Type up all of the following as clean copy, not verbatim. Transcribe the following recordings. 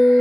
Welcome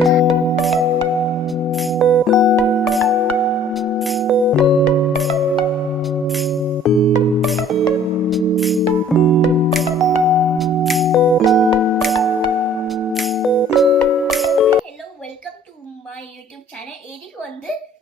to my YouTube channel. இதுக்கு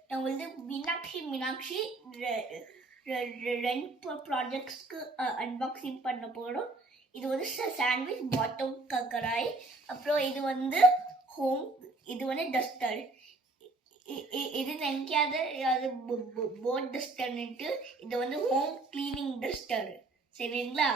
நான் மீனாட்சி ரெண்டு ப்ராஜெக்ட்ஸ்க்கு அன்பாக்சிங் பண்ண போகிறோம். இது சாண்ட்விச் பாட்டம் கடாய், அப்புறம் இது ஹோம், இது டஸ்டர். இது நினைக்காத அது போர்ட் டஸ்டர்ன்ட்டு, இது ஹோம் கிளீனிங் டஸ்டர். சரிங்களா?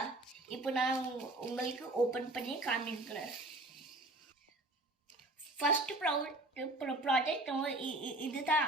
இப்போ நான் உங்களுக்கு ஓப்பன் பண்ணி காமிக்கிறேன். ஃபர்ஸ்ட் ப்ராஜெக்ட் நம்ம இதுதான்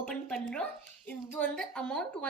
ஓப்பன் பண்ணுறோம். இது அமௌண்ட்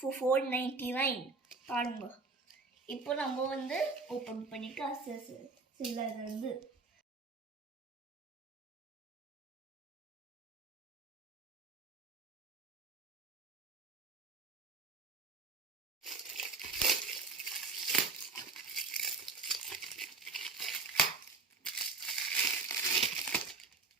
$499 பாருங்க. இப்போ நம்ம ஓப்பன் பண்ணிட்டு சிலது பாருங்க.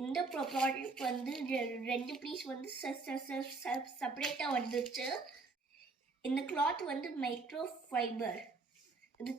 இந்த ப்ராடக்ட் ரெண்டு பீஸ் செப்பரேட்டாக வந்துச்சு. இந்த கிளாத் மைக்ரோஃபைபர். இது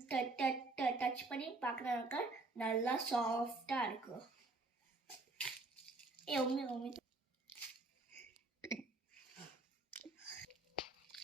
டச் பண்ணி பார்க்குறதுக்கு நல்லா சாஃப்டாக இருக்கும்.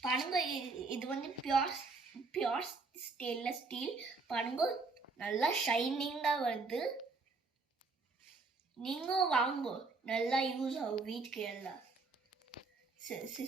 பாருங்க, இது பியோர் ஸ்டெயின்லெஸ் ஸ்டீல். பாருங்க, நல்லா ஷைனிங்காக வருது. நீங்கள் வாங்க, நல்லா யூஸ் ஆகும் வீட்டுக்கு. எல்லாம்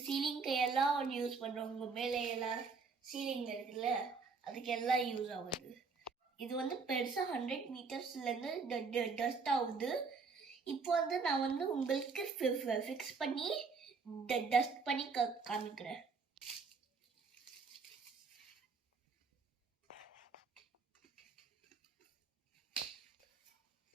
சீலிங்க்கு எல்லாம் யூஸ் பண்ணுறவங்க, மேலே எல்லாம் சீலிங் இருக்குல்ல, அதுக்கு எல்லாம் யூஸ் ஆகுது. இது பெருசாக 100 மீட்டர்ஸ்லேருந்து டஸ்ட் ஆகுது. இப்போ நான் உங்களுக்கு ஃபிக்ஸ் பண்ணி டஸ்ட் பண்ணி காமிக்கிறேன்.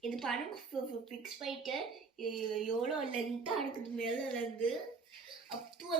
இது பாருங்க, ஃபிக்ஸ் பண்ணிட்டு எவ்வளோ லென்த்தாக இருக்குது மேலேருந்து. அப்போ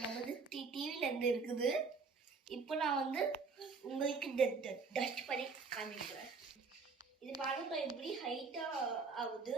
நம்ம டிவிலேருந்து இருக்குது. இப்போ நான் உங்களுக்கு டஸ்ட் பண்ணி காமிக்கிறேன். இது பாருங்க, எப்படி ஹைட்டாக ஆகுது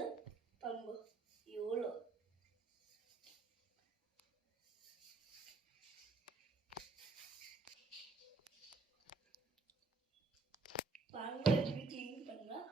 பாருங்க. எவ்வளோ பாருங்க, எப்படி கிளீன் பண்ணலாம்.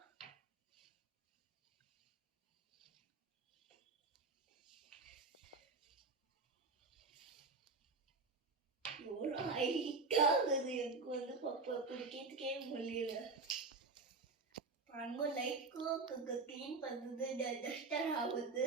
எவ்வளோ ஹைட்டாகுது, எனக்கு பிடிக்கிறதுக்கே முடியல. பாருங்க, லைட்க்கு கிளீன் பண்ணுறது டஸ்டர் ஆகுது.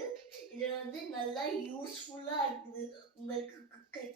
இது நல்லா யூஸ்ஃபுல்லாக இருக்குது. உங்களுக்கு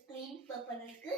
கிளீன் பண்ணுறதுக்கு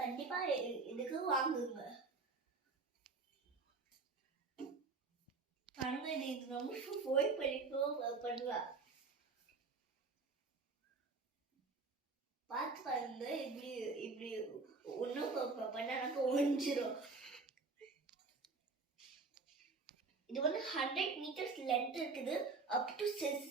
கண்டிப்பாக இதுக்கு வாங்குங்க. பாருங்க, இது ரொம்ப போய் பண்ணலாம். பார்த்து பாருங்க, இப்படி ஒன்றும் பண்ணா ஒழிஞ்சிரும். இது 100 மீட்டர்ஸ் லென்த் இருக்குது. அப் டு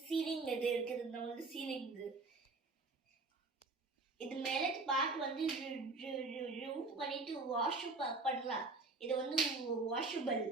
சீலிங் இது இருக்குது. நம்ம சீலிங் இது மேலே பார்ட் ரிமூவ் பண்ணிட்டு வாஷ் பண்ணலாம். இது வாஷபிள்.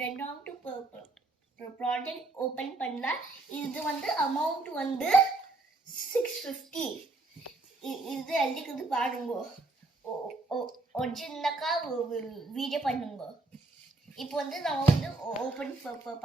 ரெண்டாவது ப்ராடக்ட் ஓப்பன் பண்ணலாம். இது அமௌண்ட் $650. இது எழுதிக்கிறது பாருங்க. ஒரிஜினலாக்கா வீடியோ பண்ணுங்க. இப்போ நான் ஓப்பன்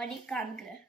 பண்ணி காமிக்கிறேன்.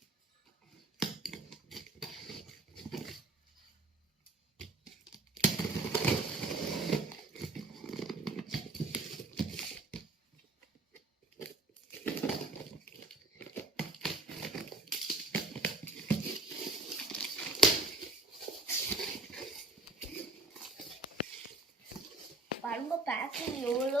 பாருங்க பேக்கிங் எவ்வளோ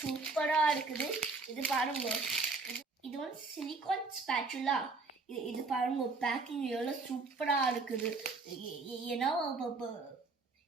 சூப்பராக இருக்குது. இது பாருங்க, இது வந்து சிலிகான் ஸ்பேச்சுலா. இது பாருங்க பேக்கிங் எவ்வளோ சூப்பராக இருக்குது.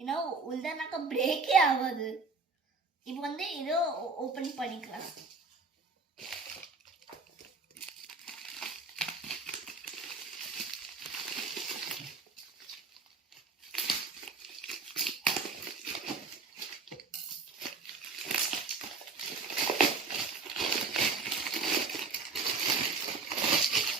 ஏன்னா உள்ளனாக்கா பிரேக்கே ஆகாது. இப்போ வந்து இதோ ஓப்பன் பண்ணிக்கலாம்.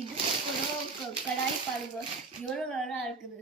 இது கடாய் பாருங்க எவ்வளோ நல்லா இருக்குது.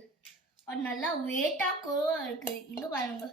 அது நல்லா வெயிட்டாக கூட இருக்குது. இங்கே பாருங்க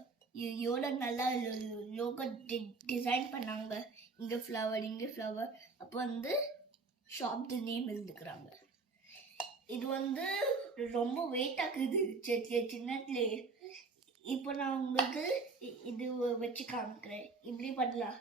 எவ்வளோ நல்லா லோகோ டிசைன் பண்ணாங்க. இங்கே ஃப்ளவர், இங்கே ஃப்ளவர். அப்போ வந்து ஷாப் நேம் எழுதுக்கிறாங்க. இது வந்து ரொம்ப வெயிட்டாக்குது சின்னத்துலேயே. இப்போ நான் உங்களுக்கு இது வச்சு காமிக்கிறேன். இப்படி பண்ணலாம்,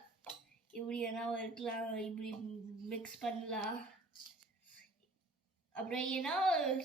இப்படி என்ன இருக்கலாம், இப்படி மிக்ஸ் பண்ணலாம், அப்புறம் ஏன்னா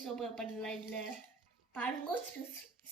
சூப்பர் பண்ணலாம். இதில் பாருங்க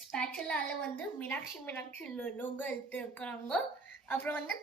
ஸ்பேச்சுலால வந்து மீனாட்சி லோகோ எடுத்துக்கிறாங்க. அப்புறம் வந்து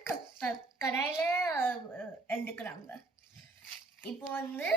கடாயில் எழுதுக்கிறாங்க. இப்போ வந்து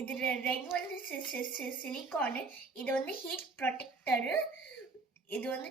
இது ரெண்டு வந்து சிலிகானு. இது வந்து ஹீட் ப்ரொடெக்டரு. இது வந்து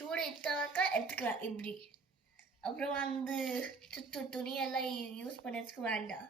சூடு எடுத்தாக்கா எடுத்துக்கலாம் இப்படி. அப்புறம் வந்து துணியெல்லாம் யூஸ் பண்ணதுக்கு வேண்டாம்.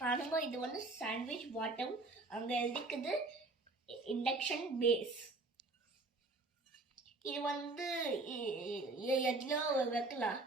பாருங்க இது வந்து சாண்ட்விச் பாட்டம். அங்கே எழுதிக்குது இண்டக்ஷன் பேஸ். இது வந்து எதிலோ வைக்கலாம்,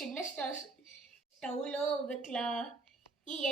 சின்ன ஸ்டவ்லோ வைக்கலாம்,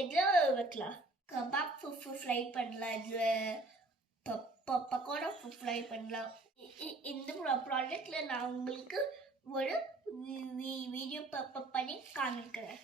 எதிலோ வைக்கலாம். கபாப் ஃப்ரை பண்ணலாம், இதில் பக்கோடா ஃப்ரை பண்ணலாம். இந்த ப்ராடக்டில் நான் உங்களுக்கு ஒரு வீடியோ பண்ணி காமிக்கிறேன்.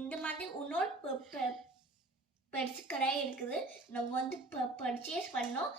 இந்த மாதிரி இன்னொரு பெருசு கடாய் இருக்குது. நம்ம வந்து பர்ச்சேஸ் பண்ணோம்.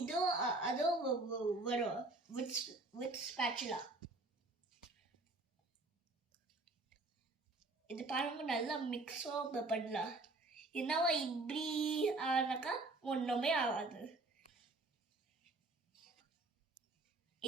இதோ அதோ வரும் வித் ஸ்பேச்சுலா. இது பாருங்க நல்லா மிக்ஸோ பண்ணலாம். என்னவா இப்படி ஆனாக்கா ஒன்றுமே ஆகாது.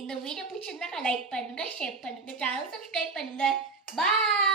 இந்த வீடியோ பிடிச்சிருந்தாக்கா லைக் பண்ணுங்க, ஷேர் பண்ணுங்க, சேனல் சப்ஸ்கிரைப் பண்ணுங்க. பாய்.